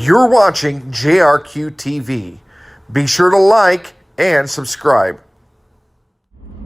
You're watching JRQ TV. Be sure to like and subscribe.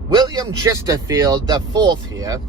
William Chesterfield the Fourth here,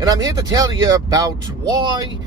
and I'm here to tell you about why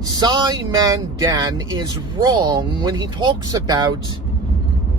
SciManDan is wrong when he talks about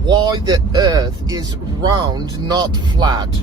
why the earth is round, not flat.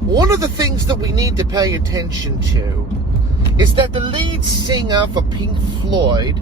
One of the things that we need to pay attention to is that the lead singer for Pink Floyd,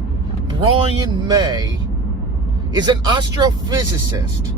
Brian May, is an astrophysicist.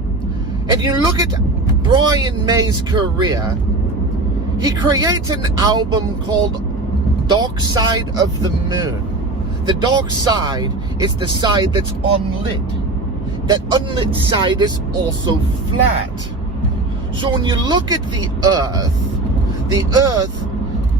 And you look at Brian May's career, he creates an album called Dark Side of the Moon. The dark side is the side that's unlit. That unlit side is also flat. So when you look at the Earth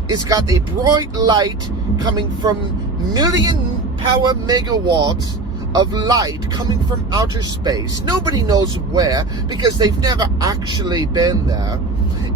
has got a bright light coming from million power megawatts of light coming from outer space. Nobody knows where because they've never actually been there.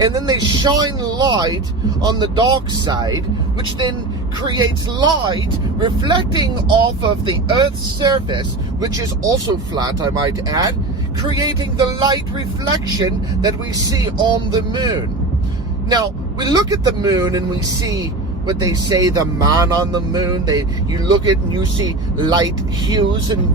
And then they shine light on the dark side, which then creates light reflecting off of the Earth's surface, which is also flat, I might add, creating the light reflection that we see on the moon. Now, we look at the moon and we see what they say, the man on the moon. You look at and you see light hues and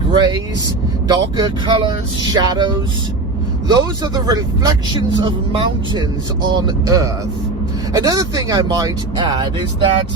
grays, darker colors, shadows. Those are the reflections of mountains on Earth. Another thing I might add is that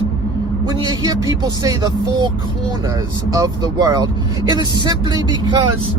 when you hear people say the four corners of the world, it is simply because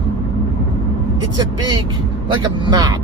it's a big, like a map.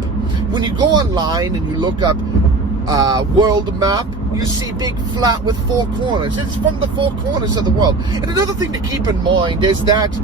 When you go online and you look up world map, you see big flat with four corners. It's from the four corners of the world. And another thing to keep in mind is that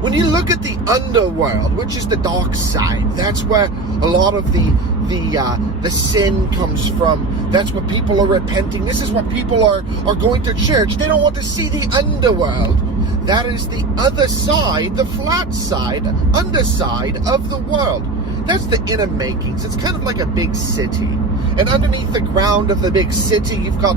when you look at the underworld, which is the dark side, that's where a lot of the sin comes from. That's where people are repenting. This is where people are going to church. They don't want to see the underworld. That is the other side, the flat side, underside of the world. That's the inner makings. It's kind of like a big city. And underneath the ground of the big city, you've got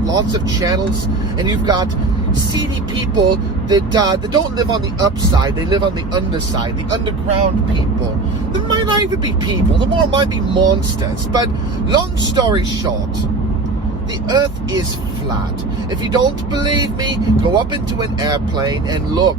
lots of channels, and you've got seedy people that don't live on the upside. They live on the underside, the underground people. There might not even be people. There more might be monsters. But long story short, the Earth is flat. If you don't believe me, go up into an airplane and look.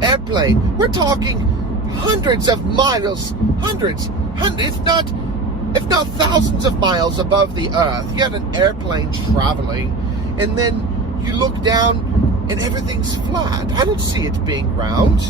Airplane, we're talking hundreds of miles, hundreds, if not thousands of miles above the Earth. You have an airplane traveling, and then you look down and everything's flat. I don't see it being round.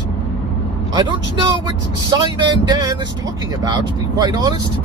I don't know what SciManDan is talking about, to be quite honest.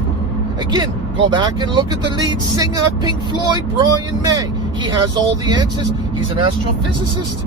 Again, go back and look at the lead singer of Pink Floyd, Brian May. He has all the answers. He's an astrophysicist.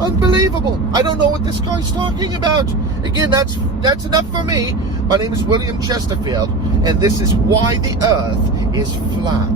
Unbelievable. I don't know what this guy's talking about. Again, that's enough for me. My name is William Chesterfield, and this is why the Earth is flat.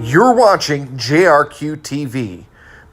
You're watching JRQ TV.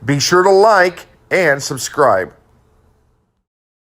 Be sure to like and subscribe.